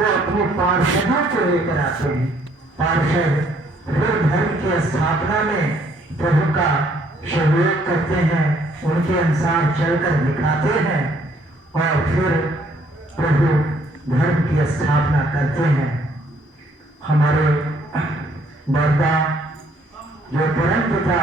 तो अपने पार्षदों को लेकर आते हैं। पार्षद फिर धर्म की स्थापना में प्रभु का सहयोग करते हैं, उनके अनुसार चलकर दिखाते हैं और फिर प्रभु धर्म की स्थापना करते हैं। हमारे बरदा जो परम पिता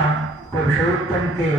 पुरुषोत्तम के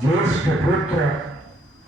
ज्येष्ठ पुत्र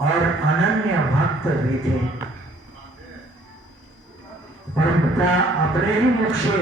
और अनन्य भक्त भी थे। परम पिता अपने ही मुख से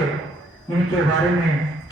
इनके बारे में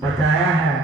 बताया है।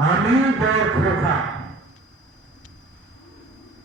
आमी बर खोखा,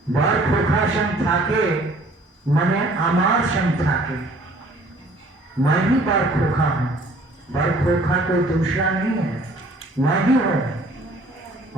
बर खोखा संग थाके मने अमार संग थाके, मैं ही बर खोखा हूं। बर खोखा कोई दूसरा नहीं है, मैं ही हूं।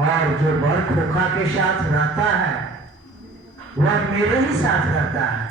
और जो बर खोखा के साथ रहता है वह मेरे ही साथ रहता है।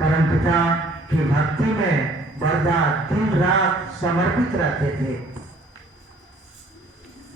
परमपिता की भक्ति में बरदा दिन रात समर्पित रहते थे।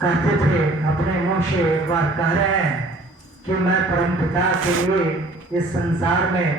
कहते थे, अपने मुंह से एक बार कह रहे हैं कि मैं परमपिता के लिए इस संसार में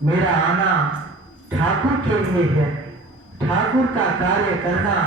मेरा आना ठाकुर के लिए है। ठाकुर का कार्य करना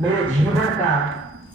मेरे जीवन का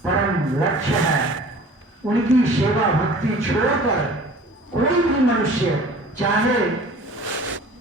परम लक्ष्य है। उनकी सेवा भक्ति छोड़कर कोई भी मनुष्य, चाहे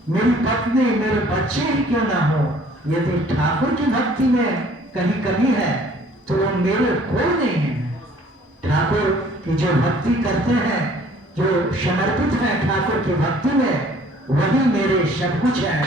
मेरी पत्नी मेरे बच्चे ही क्यों ना हो, यदि ठाकुर की भक्ति में कहीं कमी है तो वो मेरे कोई नहीं है। ठाकुर की जो भक्ति करते हैं, जो समर्पित हैं ठाकुर की भक्ति में, वही मेरे सब कुछ है।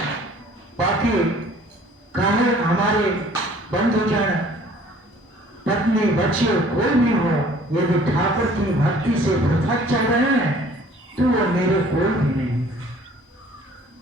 बाकी कहे हमारे बंधुजन, पत्नी बच्चे कोई भी हो, यदि ठाकुर की भक्ति से पृथक चल रहे हैं तो वो मेरे कोई भी नहीं।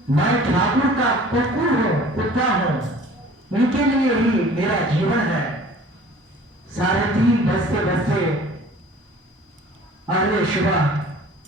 मैं ठाकुर का कुकुर हूं, कुत्ता हूं, उनके लिए ही मेरा जीवन है। 3:30 बजते बजते अगले सुबह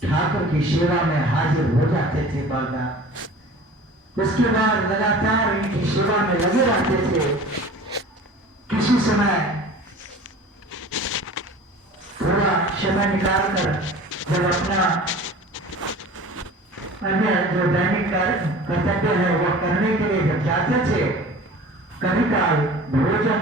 ठाकुर की सेवा में हाजिर हो जाते थे बरदा। उसके बाद लगातार इनकी सेवा में लगे रहते थे। किसी समय थोड़ा समय निकालकर जब अपना अन्य जो दैनिक कर्तव्य है वह करने के लिए जब जाते थे, कभी काल भोजन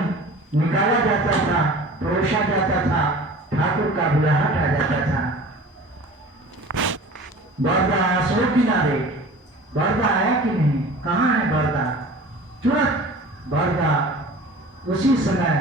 निकाला जाता था, परोसा जाता था, ठाकुर का बुलाहट आ जाता था। बरदा आंसू किनारे, बरदा आया कि नहीं, कहाँ है बरदा? तुरंत बरदा उसी समय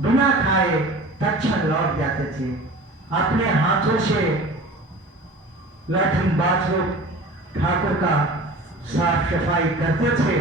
बिना खाए तत्क्षण लौट जाते थे। अपने हाथों से लैट्रिन बाथरूम ठाकुर का साफ सफाई करते थे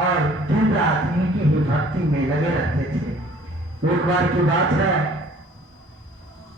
और दिन रात इनकी ही भक्ति में लगे रहते थे। एक बार की बात है,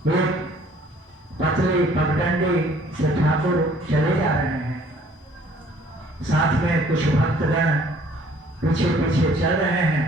एक पतले पगडंडे से ठाकुर चले जा रहे हैं, साथ में कुछ भक्तगण पीछे पीछे चल रहे हैं।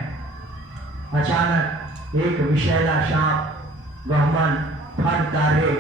अचानक एक विषैला सांप गहमन फटकारे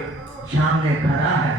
सामने खड़ा है।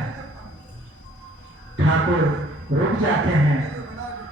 ठाकुर रुक जाते हैं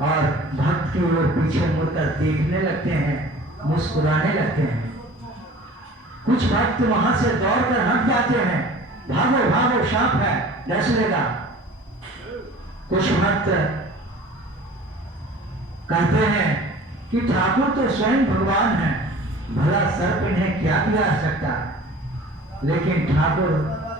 और भक्त की ओर पीछे मुड़कर देखने लगते हैं, मुस्कुराने लगते हैं। कुछ भक्त वहां से दौड़कर हट जाते हैं, भागो भागो सांप है, डस लेगा। कुछ भक्त कहते हैं कि ठाकुर तो स्वयं भगवान है, भला सर्प इन्हें क्या भी आ सकता। लेकिन ठाकुर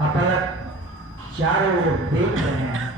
अपलक चारों ओर देख रहे हैं।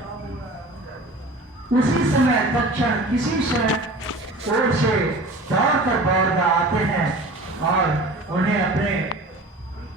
उसी समय तत्क्षण किसी से ओर से दौड़कर बरदा आते हैं और उन्हें अपने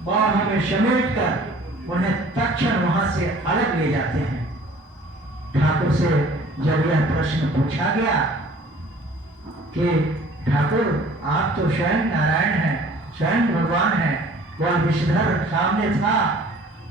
बाहों में समेट कर उन्हें तत्क्षण वहां से अलग ले जाते हैं। ठाकुर से जब यह प्रश्न पूछा गया कि ठाकुर आप तो स्वयं नारायण हैं, स्वयं भगवान हैं, वह विषधर सामने था,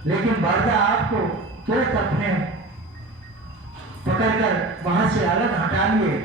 लेकिन बरदा आपको तुरंत अपने पकड़कर वहां से अलग हटा लिए।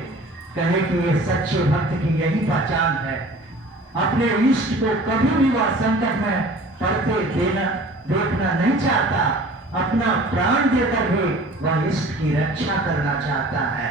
कहे कि ये सच्चे भक्त की यही पहचान है, अपने इष्ट को कभी भी वह संकट में पड़ते देखना नहीं चाहता, अपना प्राण देकर भी वह इष्ट की रक्षा करना चाहता है।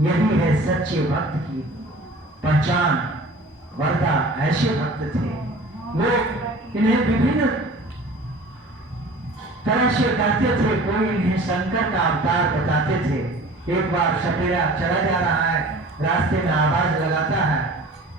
यही है सच्चे भक्त की पहचान। बरदा ऐसे भक्त थे। लोग इन्हें विभिन्न तरह से कहते थे, कोई इन्हें शंकर का अवतार बताते थे। एक बार सपेरा चला जा रहा है, रास्ते में आवाज लगाता है,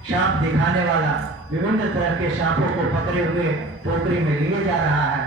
सांप दिखाने वाला विभिन्न तरह के सांपों को पकड़े हुए टोकरी में लिए जा रहा है।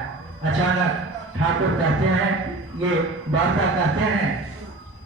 अचानक ठाकुर कहते हैं, ये वार्ता कहते हैं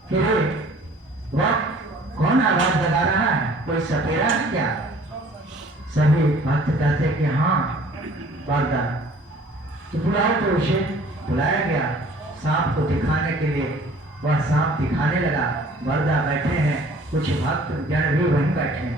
कि वह कौन आवाज लगा रहा है, कोई सपेरा है क्या? सभी भक्त कहते हैं कि हाँ वार्ता। तो बुलाओ, तो उसे बुलाया गया सांप को दिखाने के लिए। वह सांप दिखाने लगा। वरदा बैठे हैं, कुछ भक्त जन भी वहीं बैठे हैं।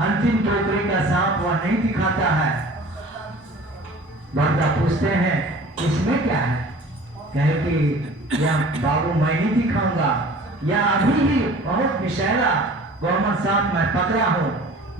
अंतिम टोकरी का सांप वह नहीं दिखाता है। वरदा पूछते हैं, इसमें क्या है? कहे कि यह बाबू मैं नहीं दिखाऊंगा, या अभी ही बहुत विषैला गौमन सांप मैं पकड़ा हूँ,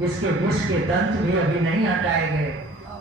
इसके विष के दंत भी अभी नहीं हटाए गए।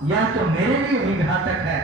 यह तो मेरे लिए भी घातक है,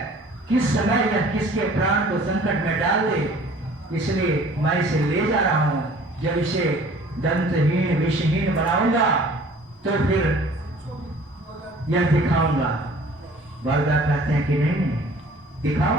किस समय यह किसके प्राण को संकट में डाल दे, इसलिए मैं इसे ले जा रहा हूँ। जब इसे दंतहीन विषहीन बनाऊंगा तो फिर यह दिखाऊंगा। वरदा कहते हैं कि नहीं दिखाओ,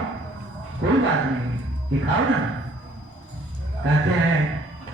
कोई बात नहीं, दिखाओ ना। कहते हैं,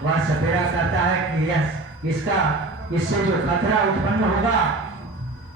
वह सपेरा कहता है कि यह इससे जो खतरा उत्पन्न होगा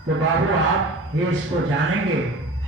तो बाबू आप ये इसको जानेंगे,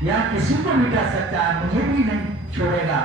या किसी को मिटा सकता है, मुझे भी नहीं छोड़ेगा।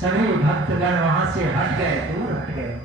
सभी भक्तगण वहां से हट गए, दूर हट गए।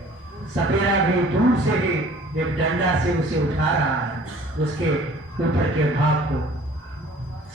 सपेरा भी दूर से ही एक डंडा से उसे उठा रहा है, उसके ऊपर के भाग को।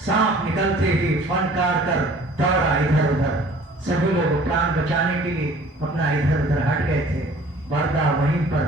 सांप निकलते ही फनकार कर दौड़ा इधर उधर। सभी लोग प्राण बचाने के लिए अपना इधर उधर हट गए थे। वरदा वहीं पर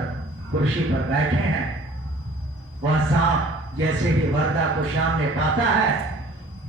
कुर्सी पर बैठे हैं। वह सांप जैसे ही वरदा को सामने पाता है,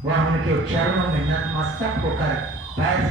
वह उनके चरणों में नतमस्तक होकर पैर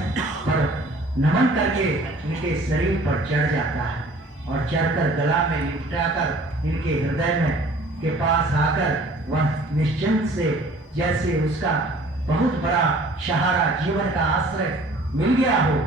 पर नमन करके उनके शरीर पर चढ़ जाता है और चढ़कर गला में लिपटाकर इनके हृदय में के पास आकर वह निश्चिंत से, जैसे उसका बहुत बड़ा सहारा जीवन का आश्रय मिल गया हो,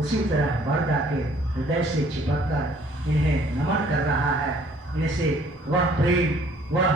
उसी तरह वरदा के हृदय से चिपककर इन्हें नमन कर रहा है। इनसे वह प्रेम, वह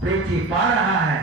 प्रीति पा रहा है।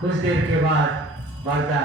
कुछ देर के बाद वरदा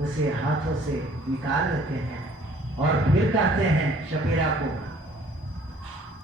उसे हाथों से निकाल लेते हैं और फिर कहते हैं सपेरा को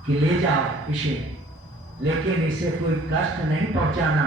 कि ले जाओ इसे, लेकिन इसे कोई कष्ट नहीं पहुंचाना,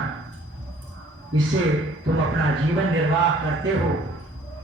इसे तुम अपना जीवन निर्वाह करते हो,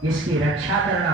इसकी रक्षा करना,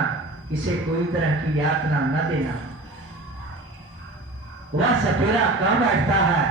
इसे कोई तरह की यातना न देना। वह सपेरा कह बैठता है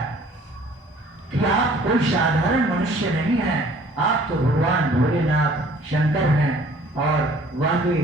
कि आप कोई साधारण मनुष्य नहीं हैं, आप तो भगवान भोलेनाथ शंकर हैं। और वह भी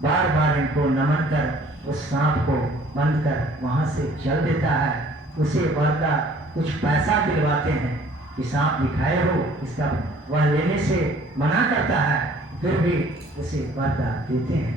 बार बार इनको नमन कर उस सांप को बंद कर वहां से चल देता है। उसे वरदा कुछ पैसा दिलवाते हैं कि सांप दिखाए हो इसका, वह लेने से मना करता है, फिर भी उसे वरदा देते हैं।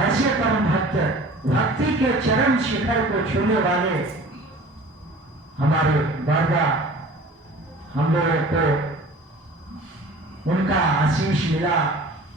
ऐसे परम भक्त, भक्ति के चरम शिखर को छूने वाले हमारे वरदा, हम लोगों को उनका आशीष मिला।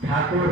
ठाकुर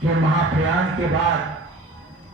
के महाप्रयाण के बाद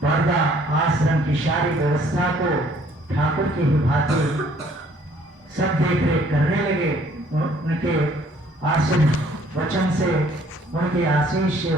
वरदा आश्रम की सारी व्यवस्था को ठाकुर की ही भांति सब देख रेख करने लगे। उनके आशीष वचन से, उनके आशीष से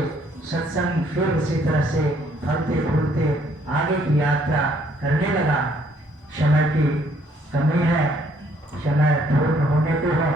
सत्संग फिर उसी तरह से फलते फूलते आगे की यात्रा करने लगा। समय की कमी है, समय पूर्ण होने को है,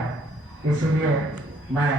इसलिए मैं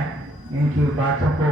इनकी बातों को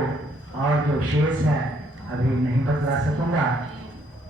और जो शेष है अभी नहीं बतला सकूंगा।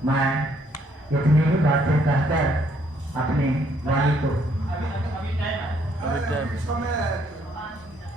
मैं इतनी ही बातें कहकर अपनी वाणी को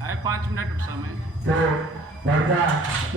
है 5 मिनट समय। तो वरदा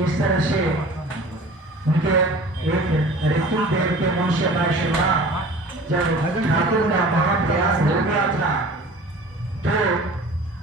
इस तरह से उनके एक ऋतु देव के मुंह से मैं सुना, जब ठाकुर का महाप्रयास हो गया था तो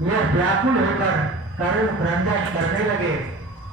यह व्याकुल होकर करुण क्रंदन करने लगे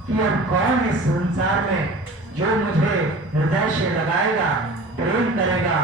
कि अब कौन इस संसार में जो मुझे हृदय से लगाएगा, प्रेम करेगा,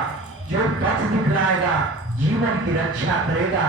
जो पथ दिखलाएगा, जीवन की रक्षा करेगा।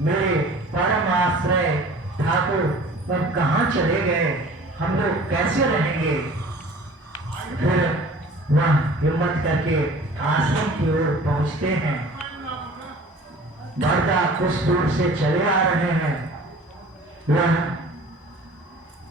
मेरे परम आश्रय ठाकुर अब कहाँ चले गए, हम लोग कैसे रहेंगे। फिर वह हिम्मत करके आश्रम की ओर पहुंचते हैं। वरदा कुछ दूर से चले आ रहे हैं, वह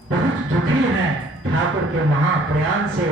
बहुत दुखी है। ठाकुर के महाप्रयाण से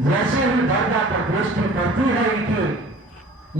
जैसे ही बरदा पर दृष्टि पड़ती है इनकी,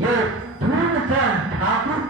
ये पूर्णतः ठाकुर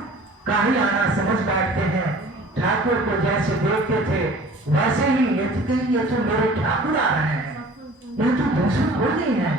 का ही आना समझ बैठते हैं। ठाकुर को जैसे देखते थे वैसे ही ये तो मेरे ठाकुर आ रहे हैं, ये तो दूसरे कोई नहीं है,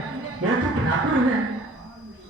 ये तो ठाकुर है।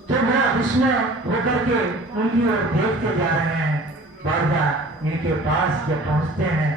तो बड़ा विस्मय होकर के उनकी ओर देखते जा रहे हैं। बरदा इनके पास जब पहुंचते हैं,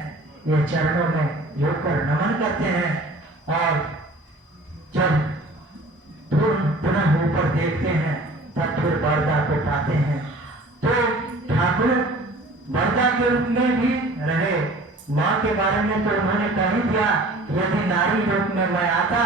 ये चरणों में झुककर नमन करते हैं और जब पुनः ऊपर देखते हैं तब फिर बरदा को पाते हैं। तो ठाकुर बरदा के रूप में भी रहे। माँ के बारे में तो उन्होंने कह ही दिया, यदि नारी रूप में मैं आता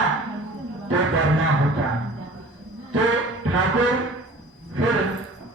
तो डरना होता। तो ठाकुर फिर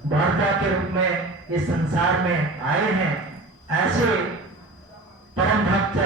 बरदा के रूप में इस संसार में आए हैं। ऐसे परम भक्त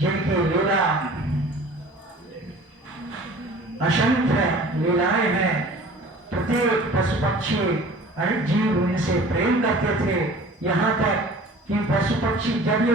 जिनकी लीला असंख्य लीलाएं हैं, प्रत्येक पशु पक्षी अनेक जीव इनसे प्रेम करते थे। यहाँ तक कि पशु पक्षी जब ये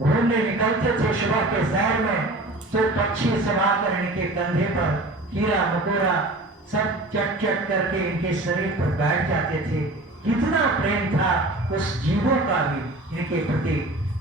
घूमने निकलते थे सुबह के शहर में, तो पक्षी सब आकर इनके कंधे पर कीड़ा मकोड़ा सब चट चट करके इनके शरीर पर बैठ जाते थे। कितना प्रेम था उस जीवों का भी इनके प्रति।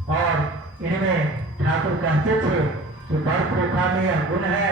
और इनमें ठाकुर कहते थे कि बरखोखा में यह गुण है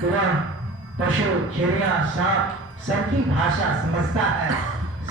कि वह पशु चिड़िया सांप सबकी भाषा समझता है।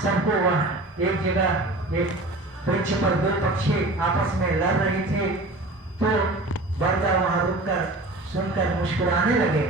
सबको वह एक जगह एक वृक्ष पर दो पक्षी आपस में लड़ रही थी, तो बरदा वहां रुककर सुनकर मुस्कुराने लगे।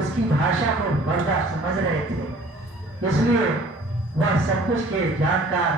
उसकी भाषा को बरदा समझ रहे थे, इसलिए वह सब कुछ के जानकार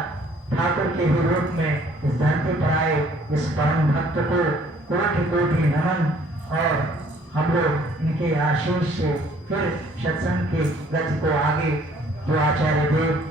ठाकुर के ही रूप में इस धरती पर आए। इस परम भक्त को कोटि कोटि नमन। और हम लोग इनके आशीष से फिर सत्संग की गति को आगे जो आचार्य देव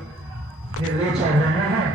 फिर ले चल रहे हैं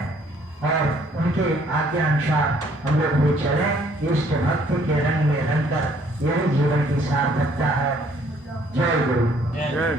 और उनके आज्ञा अनुसार हम लोग भी चलें। इष्ट भक्ति के रंग में रंग कर यही जीवन की सार्थकता है। जय गुरु। जय